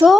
So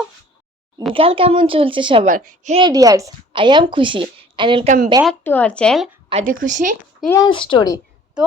বিকাল কেমন চলছে সবার? হে ডিয়ার্স, আই অ্যাম খুশি and welcome back to our channel আদি খুশি রিয়াল স্টোরি। তো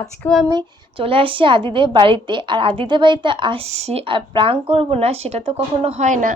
আজকেও আমি চলে আসছি আদিদের বাড়িতে, আর আদিদের বাড়িতে আসছি আর প্রাঙ্ক করবো না সেটা তো কখনো হয় না।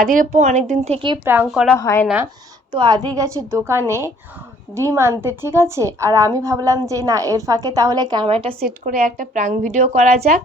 আদির ওপর অনেক দিন থেকেই প্রাঙ্ক করা হয় না। তো আদি গেছে দোকানে ডিম আনতে, ঠিক আছে। আর আমি ভাবলাম যে না, এর ফাঁকে তাহলে ক্যামেরাটা সেট করে একটা প্রাঙ্ক ভিডিও করা যাক।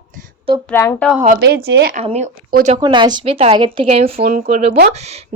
তো প্রাঙ্কটা হবে যে ও যখন আসবে তার আগের থেকে আমি ফোন করবো,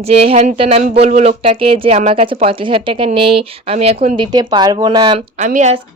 যে হ্যান ত্যান আমি বলবো লোকটাকে যে আমার কাছে 35,000 টাকা নেই, আমি এখন দিতে পারবো না।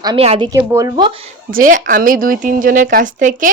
আমি আদিকে বলবো যে আমি 2-3 জনের কাছ থেকে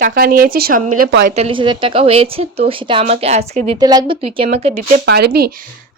টাকা নিয়েছি, সব মিলে 45,000 টাকা হয়েছে, তো সেটা আমাকে আজকে দিতে লাগবে, তুই কি আমাকে দিতে পারবি?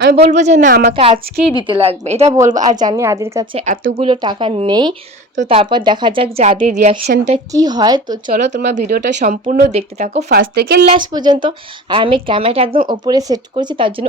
আমি বলবো যে না, আমাকে আজকেই দিতে লাগবে, এটা বলবো। আর জানি আদির কাছে এতগুলো টাকা নেই। তো তারপর দেখা যাক যে আদির রিয়াকশানটা কী হয়। তো চলো তোমরা ভিডিওটা সম্পূর্ণ দেখতে থাকো ফার্স্ট থেকে লাস্ট পর্যন্ত। আর আমি ক্যামেরাটা একদম ওপরে সেট করছি, তার জন্য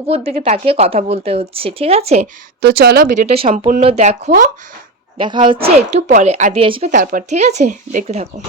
উপর দিকে তাকিয়ে কথা বলতে হচ্ছে, ঠিক আছে। তো চলো ভিডিওটা সম্পূর্ণ দেখো, দেখা হচ্ছে একটু পরে, আদি আসবে তারপর, ঠিক আছে, দেখতে থাকো।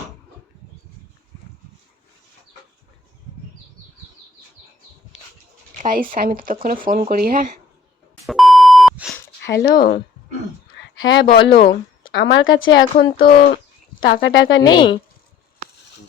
গাইস আমি ততক্ষণে ফোন করি। হ্যাঁ, হ্যালো, হ্যাঁ বলো। আমার কাছে এখন তো টাকা নেই।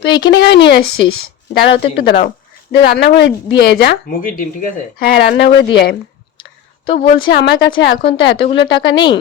তুই এখানে কেন নিয়ে আসছিস? দাঁড়াও তো, একটু দাঁড়াও, রান্নাঘরে দিয়ে যা। মুরগির ডিম, ঠিক আছে? হ্যাঁ, রান্নাঘরে দিয়ে আয়। তো বলছে আমার কাছে এখন তো এতগুলো টাকা নেই।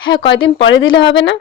হ্যাঁ, কয়দিন পরে দিলে হবে না?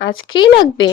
আজকেই লাগবে?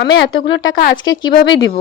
আমি এতগুলো টাকা আজকে কিভাবে দিব?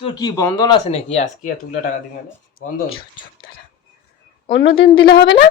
তোর কি বন্ধন আছে নাকি আজকে এতগুলো টাকা দিবি? মানে বন্ধন? অন্যদিন দিলে হবে না?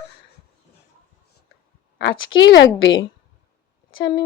আজকেই লাগবে। আচ্ছা, আমি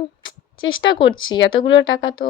চেষ্টা করছি। এতগুলো টাকা তো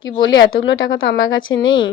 কি বলি, এতগুলো টাকা তো আমার কাছে নেই।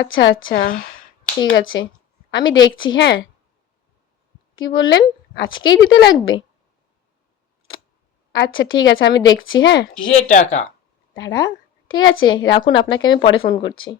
আচ্ছা আচ্ছা, ঠিক আছে, আমি দেখছি। হ্যাঁ, কি বললেন? আজকেই দিতে লাগবে? আচ্ছা ঠিক আছে, আমি দেখছি। হ্যাঁ, কিসের টাকা? দাঁড়া, ঠিক আছে রাখুন, আপনাকে আমি পরে ফোন করছি।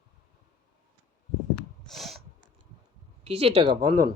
কিসের টাকা? বন্ধন?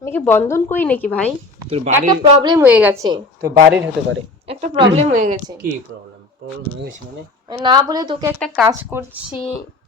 আমি কি বন্ধন করি নাকি ভাই? তোর একটা বাড়ির? প্রবলেম হয়ে গেছে। তো বাড়ির হতে পারে। একটা প্রবলেম হয়ে গেছে। কি প্রবলেম? প্রবলেম হয়ে গেছে মানে? না বলে তোকে একটা কাজ করছি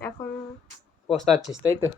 এখন। পস্তাচ্ছিস তাই তো?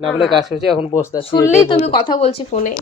না না বলে না, কাজ করছি, এখন পস্তাচ্ছিস, শুনলি এটাই তুমি বলতে? কথা বলছি ফোনে।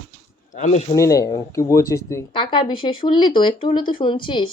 আমি শুনি না, কি বলছিস তুই? টাকার বিষয়ে শুনলি তো, একটু হলে তো শুনছিস।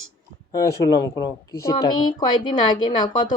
হ্যাঁ শুনলাম। কোনো তো কিসের আমি টাকা? কয়েকদিন আগে, না কত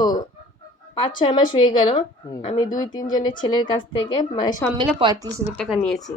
5-6 মাস হয়ে গেল, হুম আমি 2-3 জনের ছেলের কাছ থেকে মানে সব মিলে 35,000 টাকা নিয়েছি।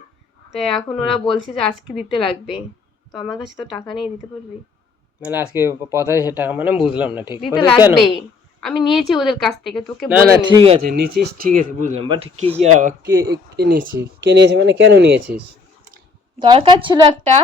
তো এখন ওরা বলছে যে আজকে দিতে লাগবে। তো আমার কাছে তো টাকা নেই, দিতে পারবি? মানে আজকে 45,000 টাকা মানে বুঝলাম না ঠিক দিতে কথা, কেন? লাগবে। আমি নিয়েছি ওদের কাছ থেকে, তোকে না না বলিনি। ঠিক আছে, নিয়েছিস, ঠিক আছে বুঝলাম, বাট কি কে কে নিয়েছিস? কে নিয়েছে মানে কেন নিয়েছিস? দরকার ছিল একটা।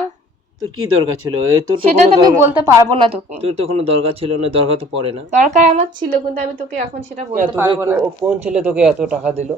তোর কি দরকার ছিল? তোর তো সেটা কোনো তো আমি দরকার, বলতে পারবো না তোকে। তোর তো কোনো দরকার ছিল না, দরকার তো পড়ে না। দরকার আমার ছিল, কিন্তু আমি তোকে এখন সেটা না বলতে তোকে পারবো না। কোন ছেলে তোকে এত টাকা দিল?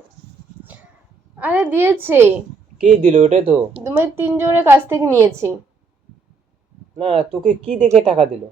আরে দিয়েছে, কে দিল ওটাই তো? তুমি 3 জনের কাছ থেকে নিয়েছি। না তোকে কি দেখে টাকা দিল?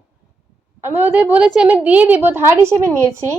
আমি ওদের বলেছি আমি দিয়ে দিব, ধার হিসেবে নিয়েছি।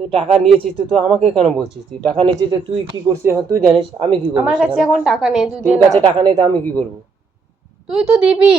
তুই টাকা নিয়েছিস তো আমাকে কেন বলছিস? তুই টাকা নিয়েছিস তো তুই কি করছিস এখন তুই জানিস, আমি কি করবো আমার কাছে সেখানে? এখন টাকা নেই, তুই দে তোর না। কাছে টাকা নেই তো আমি কি করব? তুই তো দিবি।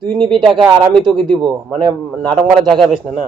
তুই নিবি টাকা আর আমি তোকে দিব? মানে নাটক মারার জায়গা বেশ না, না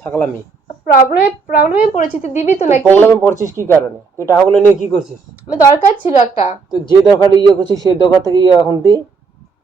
ছাগলামি। প্রবলেমে পড়েছি, তুই দিবি তো তুই নাকি? প্রবলেমে পড়ছিস কি কারণে? তুই টাকাগুলো নিয়ে কি করছিস? আমি দরকার ছিল একটা। তো যে দরকার করছিস সেই দরকার থেকে এখন দি।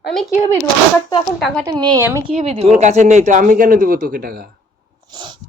আমি কিভাবে দিব? আমার কাছে তো এখন টাকাটা নেই, আমি কিভাবে দিব? তোর কাছে নেই তো আমি কেন দিব তোকে টাকা?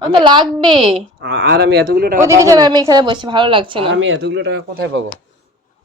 আমার তো লাগবে। আর আমি এতগুলো টাকা ওদিকে পাবো চল, না। আমি এখানে বসে, ভালো লাগছে আর না। আমি এতগুলো টাকা কোথায় পাবো?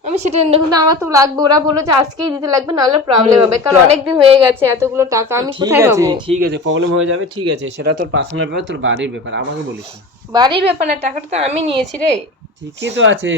আমি সেটা দেখুন, আমার তো লাগবে, ওরা বললো যে আজকেই দিতে লাগবে, নাহলে প্রবলেম হবে, কারণ তা- অনেকদিন হয়ে গেছে এতগুলো টাকা আমি ঠিক কোথায় আছে পাবো? ঠিক আছে, প্রবলেম হয়ে যাবে, ঠিক আছে, সেটা তোর পার্সোনাল ব্যাপার, তোর বাড়ির ব্যাপার, আমাকে বলিস না। বাড়ির ব্যাপার না, টাকাটা তো আমি নিয়েছি রে। ঠিকই তো আছে।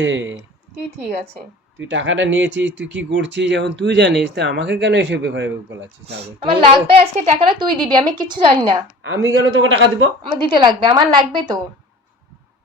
কি ঠিক আছে? তুই টাকাটা নিয়েছিস, তুই কি করছিস এখন তুই জানিস, তা আমাকে কেন এসব ব্যাপারে বলাচ্ছিস? আমার লাগবে আজকে টাকাটা, তুই দিবি, আমি কিচ্ছু জানি না। আমি কেন তোকে টাকা দিব? আমার দিতে লাগবে, আমার লাগবে তো।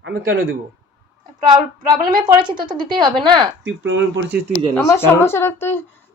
আমি কেন দিব? প্রবলেমে পড়েছি তো, তো দিতেই হবে না। তুই প্রবলেম পড়ছিস তুই জানিস, আমার কারণ সমস্যাটা তুই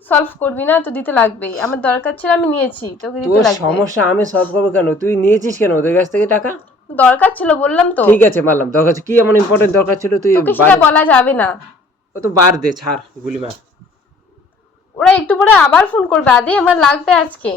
সলভ করবি না, তো দিতে লাগবেই। আমার দরকার ছিল, আমি নিয়েছি, তোকে দিতে তোর লাগবে। সমস্যা আমি সলভ করবো কেন? তুই নিয়েছিস কেন ওদের কাছ থেকে টাকা? দরকার ছিল বললাম তো। ঠিক আছে মানলাম, দরকার ছিল, কি এমন ইম্পর্টেন্ট দরকার ছিল তুই? তোকে সেটা বলা যাবে না। ও তো বার দে, ছাড়, গুলি মার। ওরা একটু পরে আবার ফোন করবে, আদি আমার লাগবে আজকে।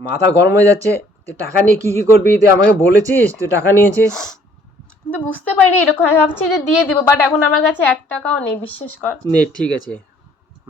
মাথা গরম হয়ে যাচ্ছে। তুই টাকা নিয়ে কি কি করবি? তুই আমাকে বলেছিস তুই টাকা নিয়েছিস। কিন্তু বুঝতে পারিনি এরকম, আমি ভাবছি যে দিয়ে দিব, বাট এখন আমার কাছে 1 টাকাও নেই, বিশ্বাস কর। নে ঠিক আছে,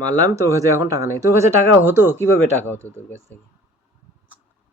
মানলাম তোর কাছে এখন টাকা নেই। তোর কাছে টাকা হতো কিভাবে? টাকা হতো তোর কাছ থেকে?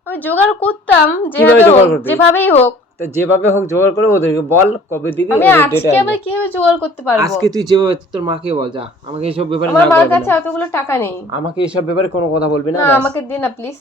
আমি জোগাড় করতাম কিভাবে যেভাবে জোগাড় হোক, করবি? যেভাবেই হোক। তো যেভাবে হোক জোগাড় করে ওদেরকে বল কবে দিবি, আমি ওদের আজকে ডেটে আবার কিভাবে জোগাড় করতে পারবো? আজকে তুই যেভাবে তোর মাকে বল, যা আমাকে এইসব ব্যাপারে আমার না মার বলবি কাছে না। এতগুলো টাকা নেই। আমাকে এইসব ব্যাপারে কোনো কথা বলবি না, না ব্যাস। আমাকে দে না প্লিজ।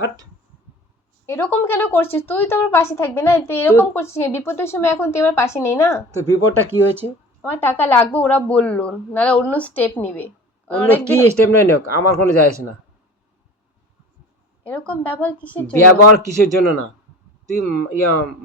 হাট। এরকম কেন করছিস? তুই তো আমার পাশে থাকবি না, তুই এরকম করছিস কেন? বিপদের সময় এখন তুই আমার পাশে নেই না। তো বিপদটা কি হয়েছে? আমার টাকা লাগবে, ওরা বললো, নাহলে অন্য স্টেপ নিবে। অন্য কি স্টেপ নেই হোক, আমার কোনো যায় আসে না। এরকম ব্যবহার কিসের জন্য? ব্যবহার কিসের জন্য না? তুই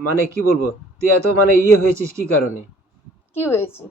মানে কি বলবো, তুই এত মানে হয়েছিস কি কারণে? কি হয়েছে?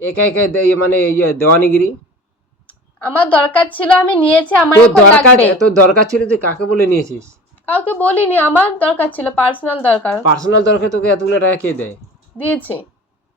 একা একা মানে দেওয়ানিগিরি। আমার দরকার ছিল, আমি নিয়েছি, আমার তোর এখন দরকার, লাগবে। তোর দরকার ছিল, তুই কাকে বলে নিয়েছিস? কাউকে বলিনি, আমার দরকার ছিল, পার্সোনাল দরকার। পার্সোনাল দরকার তোকে এতগুলো টাকা কে দেয়? দিয়েছে।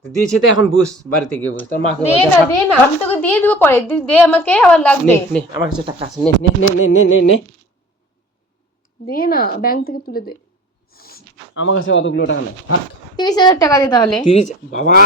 দিয়েছে তো এখন বুঝ, বাড়িতে গিয়ে বুঝ তোর মাকে দে বল, না যা, দে না, আমি তোকে দিয়ে দিব পরে, দে আমাকে, আমার লাগবে। নে নে আমার কাছে টাকা আছে, নে নে নে নে নে নে নে। দে না, ব্যাংক থেকে তুলে দে। আমার কাছে অতগুলো টাকা নেই। 30,000 টাকা দে তাহলে। 30? বাবা,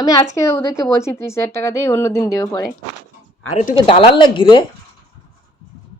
আমি আজকে ওদেরকে বলছি 30,000 টাকা দে, অন্যদিন দেবো পরে। আরে তোকে দালাল লাগি রে?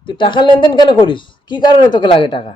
তুই টাকা লেনদেন কেন করিস? কি কারণে তোকে লাগে টাকা?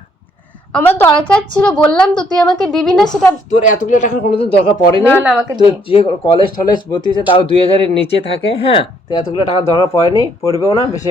আমার দরকার ছিল, বললাম তো, তুই আমাকে দিবি না সেটা। তোর এতগুলো টাকার কোনোদিন দরকার পড়েনি। না না, আমাকে তোর দে। যে কলেজ টলেজ ভর্তি হয়েছে তাও 2000 এর নিচে থাকে। হ্যাঁ, তো এতগুলো টাকার দরকার পড়েনি, পড়বেও না। বেশি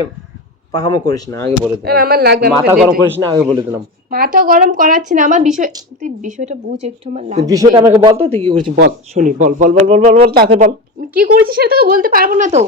পাকামো করিস না, আগে বলে না, দিলাম। আমার লাগবে, আমাকে মাথা দে গরম তুই। করিস না, আগে বলে দিলাম। মাথা গরম করাচ্ছি না, আমার বিষয়, তুই বিষয়টা বুঝ একটু, আমার তুই লাগবে। বিষয়টা আমাকে বল তো, তুই কি করছিস বল, শুনি, বল বল বল বল বল বল, তাতে বল। আমি কি করেছি সেটা তোকে বলতে পারবো না তো,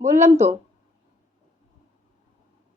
বললাম তো।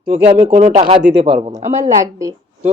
তোকে আমি কোনো টাকা দিতে পারবো না। আমার লাগবে। তো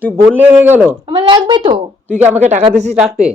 তুই বললে হয়ে গেল? আমার লাগবে তো। তুই কি আমাকে টাকা দিছিস রাখতে?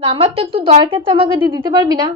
না, আমার তো একটু দরকার, তো আমাকে দিয়ে দিতে পারবি না?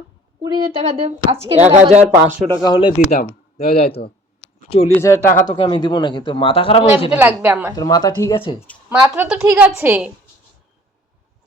20,000 টাকা দে আজকে। 1500 টাকা হলে দিতাম, দেওয়া যায় তো। 40,000 টাকা তোকে আমি দিব নাকি? তোর মাথা খারাপ হয়েছে দিতে নাকি? লাগবে আমার। তোর মাথা ঠিক আছে? মাত্র তো ঠিক আছে।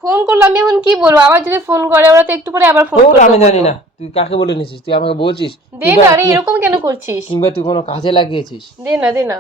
ফোন করলাম, আমি এখন কি বলবো? আবার যদি ফোন করে, ওরা তো একটু পরে আবার ফোন তোর করবে। আমি জানি না তুই কাকে বলে নিছিস, তুই আমাকে বলছিস। দে না, আরে এরকম কেন করছিস? কিংবা তুই কোনো কাজে লাগিয়েছিস? দে না দে না।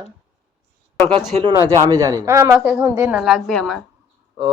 দরকার ছিল না যে আমি জানি না। আমাকে এখন দে না, লাগবে আমার। ও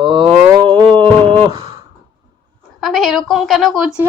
আরে এরকম কেন করছিস?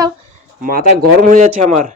মাথা গরম হয়ে যাচ্ছে আমার।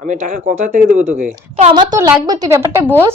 আমি টাকা কোথা থেকে দেবো তোকে? তো আমার তো লাগবে, তুই ব্যাপারটা বোঝ।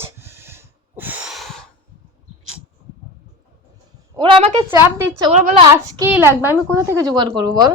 ওরা আমাকে চাপ দিচ্ছে, ওরা বলে আজকেই লাগবে, আমি কোথা থেকে জোগাড় করবো বল?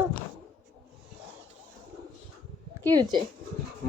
কি হচ্ছে?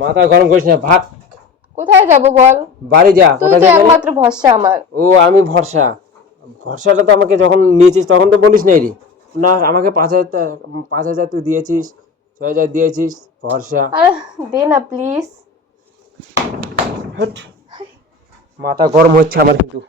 মাথা গরম করিস না, ভাগ। কোথায় যাব বল? বাড়ি যা। তুই কোথায় তো যাবি? একমাত্র ভরসা আমার। ও আমি ভরসা? ভরসাটা তো আমাকে যখন নিয়েছিস তখন তো বলিস নাই রে। না আমাকে 5,000 তুই দিয়েছিস, 6,000 দিয়েছিস, ভরসা। আরে দে না প্লিজ। হট। মাথা গরম হচ্ছে আমার কিন্তু।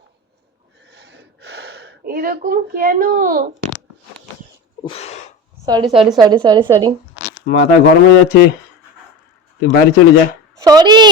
এরকম কেন? Sorry sorry sorry sorry sorry. মাথা গরম হয়ে যাচ্ছে, তুই বাড়ি চলে যা। সরি।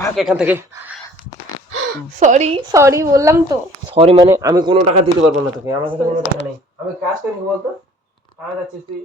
ভাগ এখান থেকে। সরি সরি বললাম তো। সরি মানে আমি কোনো টাকা দিতে পারবো না তোকে, আমার কাছে কোনো টাকা নেই। আমি কাজ করি বলতো, টাকা যাচ্ছিস তুই।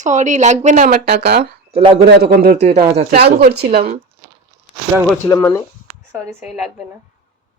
সরি, লাগবে না আমার টাকা। তো লাগবে না, এতক্ষণ ধরে তুই টাকা চাচ্ছিস। প্রাণ করছিলাম। প্রাণ করছিলাম মানে? সরি সরি, লাগবে না।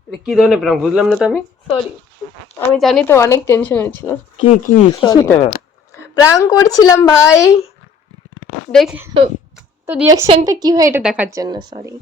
এটা কি ধরনের প্রাণ বুঝলাম না তো আমি। সরি, আমি জানি তো অনেক টেনশন হয়েছিল। কি কি সেটা? প্রাণ করছিলাম ভাই, দেখ তো রিঅ্যাকশনটা কি হয় এটা দেখার জন্য। সরি।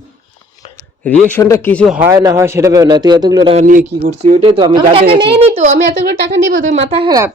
রিঅ্যাকশনটা কিছু হয় না হয় সেটা ভেবে না, তুই এতগুলো টাকা নিয়ে কি করছিস ওইটাই তো আমি জানতে টাকা চাইছি। নেইনি তো, আমি এতগুলো টাকা নিব? তুই মাথা খারাপ?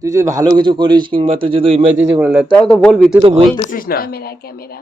তুই যদি ভালো কিছু করিস কিংবা তুই যদি ইমার্জেন্সি করে লাগে তাও তো বলবি, তুই তো বলতেছিস না। ক্যামেরা।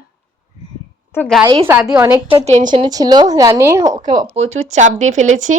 তো গাইস, আদি অনেকটা টেনশনে ছিল জানি, ওকে প্রচুর চাপ দিয়ে ফেলেছি,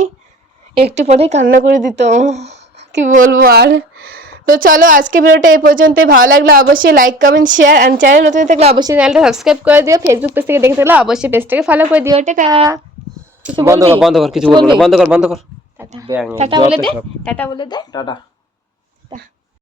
একটু পরে কান্না করে দিত, কি বলবো আর। তো চলো আজকে ভিডিওটা এই পর্যন্ত। ভালো লাগলে অবশ্যই like comment share, and channel নতুন থাকলে অবশ্যই চ্যানেলটা সাবস্ক্রাইব করে দিও। ফেসবুক পেজ থেকে দেখে থাকলে অবশ্যই পেজটাকে ফলো করে দিও। টাটা। কিছু বন্ধ বলবি? কর বন্ধ কর, কিছু বলবো না, বন্ধ কর বন্ধ কর। টাটা। ব্যাং টাটা বলে দে, টাটা বলে দে। টাটা।